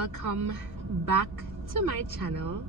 welcome back to my channel.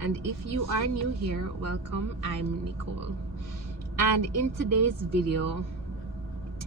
And if you are new here, welcome. I'm Nicole, and in today's video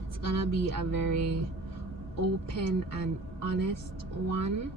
it's gonna be a very open and honest one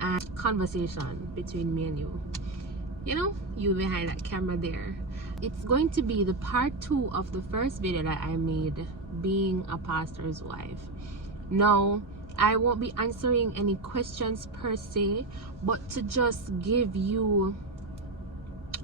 and conversation between me and you behind that camera there. It's going to be the part 2 of the first video that I made, being a pastor's wife. No, I won't be answering any questions per se, but to just give you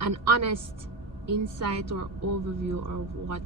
an honest insight or overview of what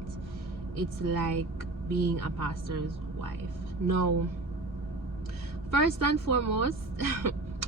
it's like being a pastor's wife. No, first and foremost,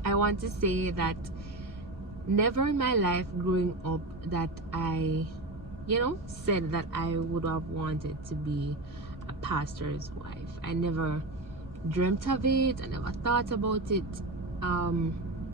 I want to say that never in my life growing up that I said that I would have wanted to be a pastor's wife. I never dreamt of it. I never thought about it.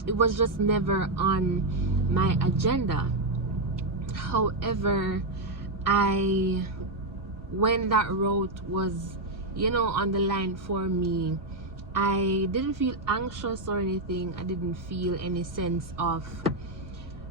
It was just never on my agenda. However, when that route was on the line for me, I didn't feel anxious or anything. I didn't feel any sense of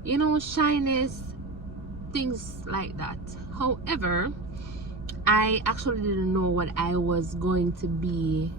shyness, things like that. However, I actually didn't know what I was going to be.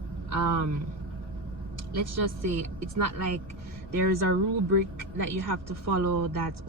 Let's just say it's not like there's a rubric that you have to follow, that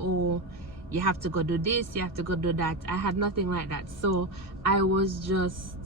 you have to go do this, you have to go do that. I had nothing like that. So I was just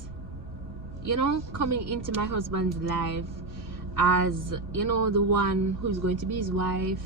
coming into my husband's life as the one who's going to be his wife,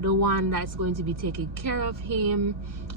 the one that's going to be taking care of him,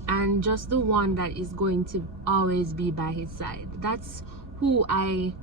and just the one that is going to always be by his side. That's who I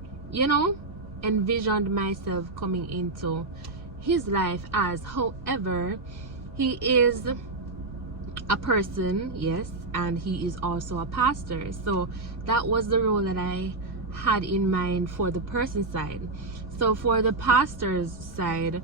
envisioned myself coming into his life as. However, he is a person, yes, and he is also a pastor. So that was the role that I had in mind for the person side. So for the pastor's side,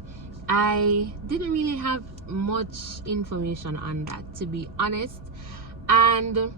I didn't really have much information on that, to be honest. And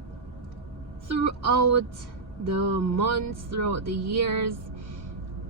throughout the months, throughout the years,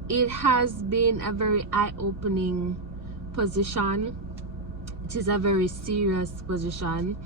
it has been a very eye-opening position. It is a very serious position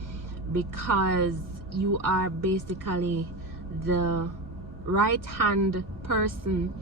because you are basically the right-hand person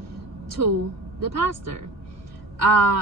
to the pastor.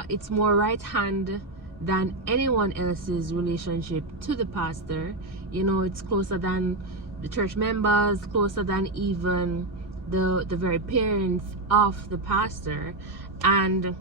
It's more right-hand than anyone else's relationship to the pastor. It's closer than the church members, closer than even the very parents of the pastor. And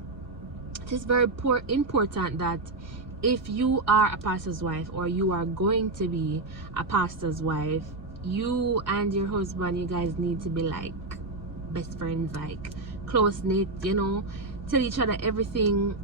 it is very important that if you are a pastor's wife, or you are going to be a pastor's wife, you and your husband, you guys need to be like best friends, like close-knit, tell each other everything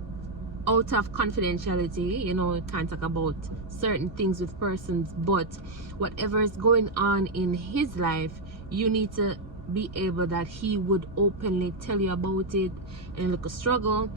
out of confidentiality. You can't talk about certain things with persons, but whatever is going on in his life, you need to be able that he would openly tell you about it, and like a struggle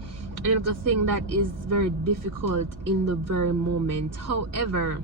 and like a thing that is very difficult in the very moment. However,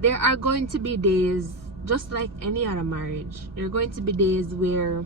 there are going to be days, just like any other marriage, there are going to be days where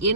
you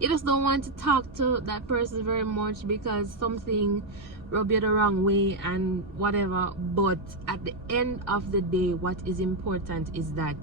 just don't want to talk to that person very much because something rubbed you the wrong way and whatever. But at the end of the day, what is important is that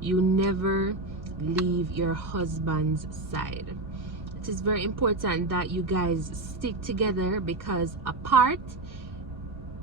you never leave your husband's side. It is very important that you guys stick together, because apart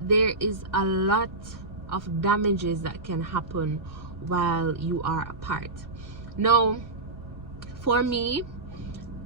there is a lot of damages that can happen while you are apart. Now, for me,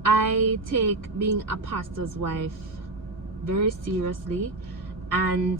I take being a pastor's wife very seriously, and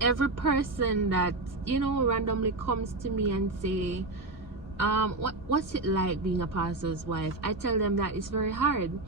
every person that randomly comes to me and say, what's it like being a pastor's wife, I tell them that it's very hard.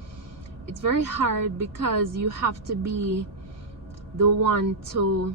It's very hard because you have to be the one to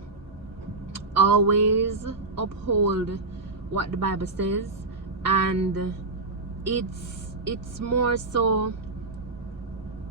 always uphold what the Bible says, and it's more so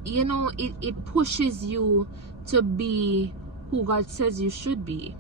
it pushes you to be who God says you should be.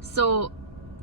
So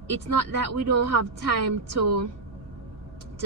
it's not that we don't have time to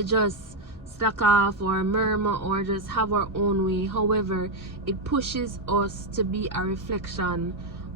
just slack off or murmur or just have our own way. However, it pushes us to be a reflection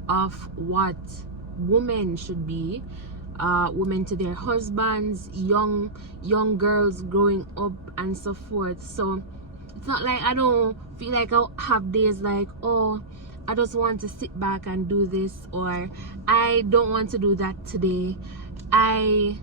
of what women should be, women to their husbands, young girls growing up, and so forth. So it's not like I don't feel like I'll have days like, oh, I just want to sit back and do this, or I don't want to do that today. I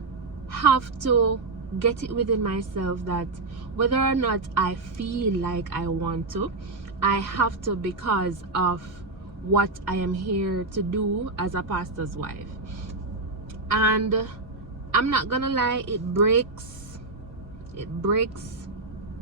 have to get it within myself that whether or not I feel like I want to, I have to, because of what I am here to do as a pastor's wife. And I'm not gonna lie, it breaks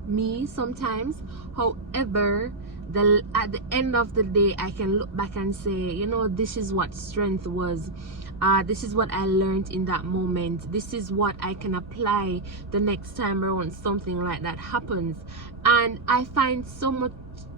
me sometimes. However, at the end of the day, I can look back and say, you know, this is what strength was. This is what I learned in that moment. This is what I can apply the next time around something like that happens. And I find so much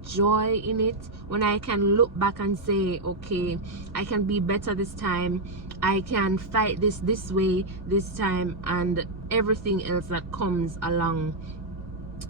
joy in it when I can look back and say, okay, I can be better this time. I can fight this way this time, and everything else that comes along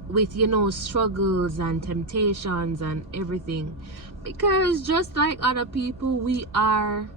with, you know, struggles and temptations and everything. Because just like other people, we are,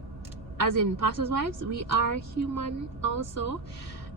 as in pastors' wives, we are human also,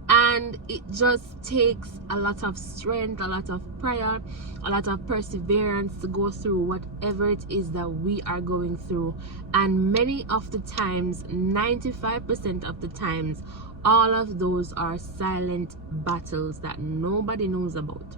and it just takes a lot of strength, a lot of prayer, a lot of perseverance to go through whatever it is that we are going through. And many of the times, 95% of the times, all of those are silent battles that nobody knows about.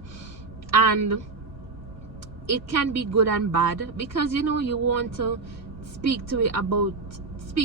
And it can be good and bad, because, you know, you want to speak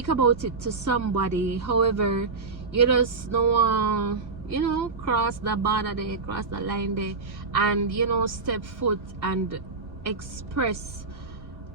about it to somebody. However, you just don't want, you know, cross the border there, cross the line there, and, you know, step foot and express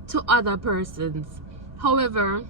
to other persons. However,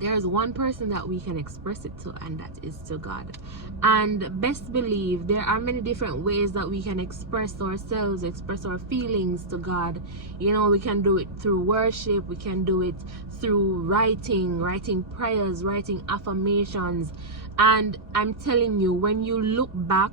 there's one person that we can express it to, and that is to God. And best believe there are many different ways that we can express ourselves, express our feelings to God. You know, we can do it through worship, we can do it through writing prayers, writing affirmations. And I'm telling you, when you look back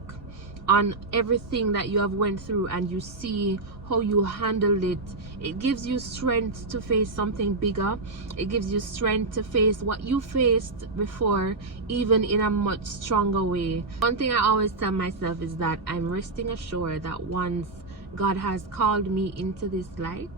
on everything that you have went through and you see how you handled it, it gives you strength to face something bigger. It gives you strength to face what you faced before, even in a much stronger way. One thing I always tell myself is that I'm resting assured that once God has called me into this light,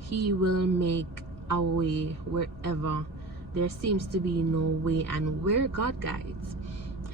He will make a way wherever there seems to be no way, and where God guides,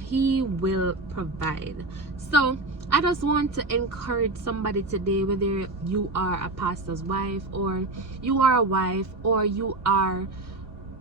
He will provide. So I just want to encourage somebody today, whether you are a pastor's wife, or you are a wife, or you are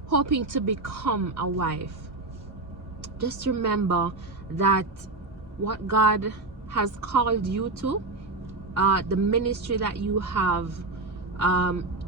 hoping to become a wife. Just remember that what God has called you to, the ministry that you have,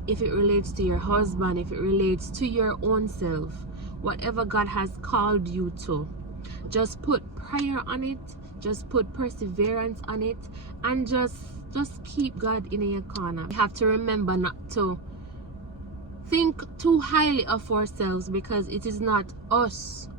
if it relates to your husband, if it relates to your own self, whatever God has called you to, just put prayer on it, just put perseverance on it, and just keep God in your corner. We have to remember not to think too highly of ourselves, because it is not us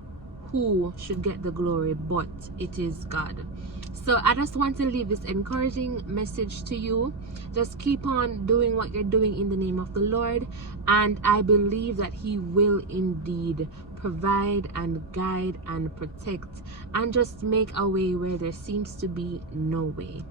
who should get the glory, but it is God. So I just want to leave this encouraging message to you. Just keep on doing what you're doing in the name of the Lord, and I believe that He will indeed provide and guide and protect, and just make a way where there seems to be no way.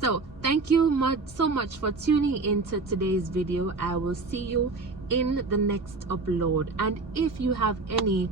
So thank you so much for tuning into today's video. I will see you in the next upload, and if you have any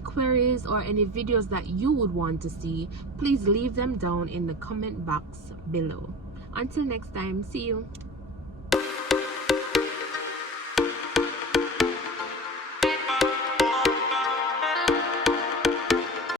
queries or any videos that you would want to see, please leave them down in the comment box below. Until next time, see you.